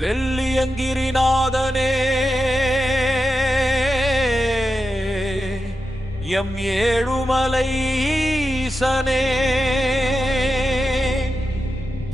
வெள்ளியங்கிரிநாதனே M Ezhumalai ஈசனே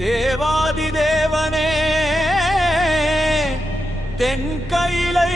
தேவாதி தேவனே தென்கைலை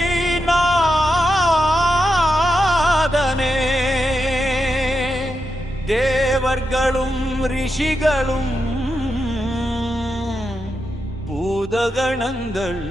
நாதனே தேவர்களும் ரிஷிகளும் பூதகணங்கள்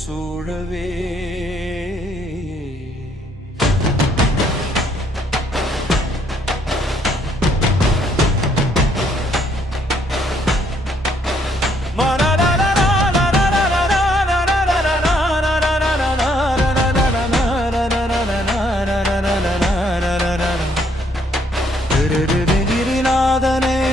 சூழவே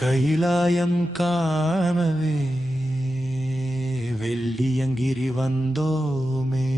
கைலாயம் காணவே வெள்ளியங்கிரி வந்தோமே.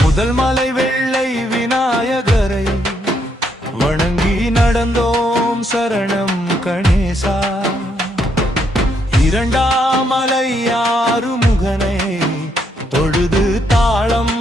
முதல் மலை வெள்ளை விநாயகரை வணங்கி நடந்தோம் சரணம் கணேசா. இரண்டாம் மலை ஆறுமுகனை தொழுது தாளம்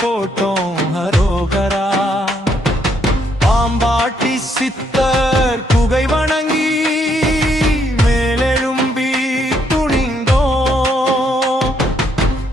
போட்டோம் ஹரோகரா. பாம்பாட்டி சித்தர் குகை வணங்கி மேலெழும்பி துணிந்தோம்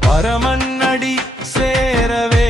பரமன்னடி சேரவே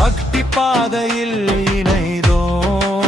பக்தி பாதையில் இணைதோம்.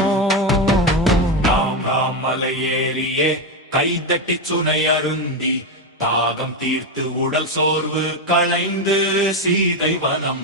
நாம் மலையேறியே கைதட்டி சுனை அருந்தி தாகம் தீர்த்து உடல் சோர்வு களைந்து சீதை வனம்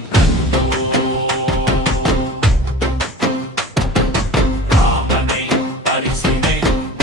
ராமனை பரிசினை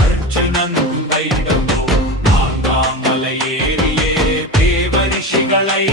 அர்ச்சுனந்தைடமோ. நான்காம் மலையேறியே தேவரிஷிகளை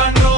கண்டோ.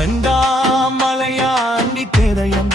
ஐந்தாம் மலையாண்டி தேதயம்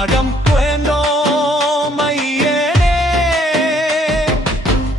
அகம் புயந்தோம் ஐயனே.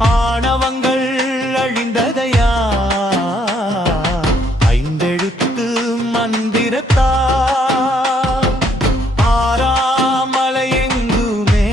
ஆணவங்கள் அழிந்ததையா ஐந்தெழுத்து மந்திரத்தா. ஆறாம் மலையெங்குமே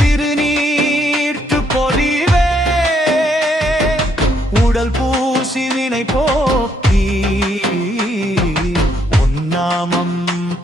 திருநீர்த்து பொறிவே உடல் பூசி வினை போக்கி உன்னாமம்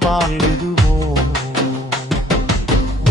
பாடுவோம்.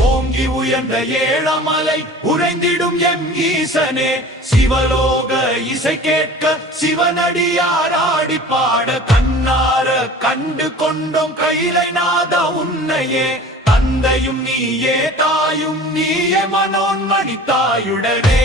ஓங்கி உயர்ந்த ஏழமலை உறைந்திடும் எம் ஈசனே. சிவலோக இசை கேட்க சிவனடியாராடி பாட கண்ணார கண்டு கொண்டோம் கைலை நாத உன்னையே. தந்தையும் நீயே தாயும் நீயே மனோன்மணி தாயுடனே.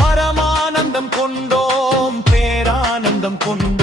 பரமானந்தம் கொண்டோம் பேரானந்தம் கொண்டோம்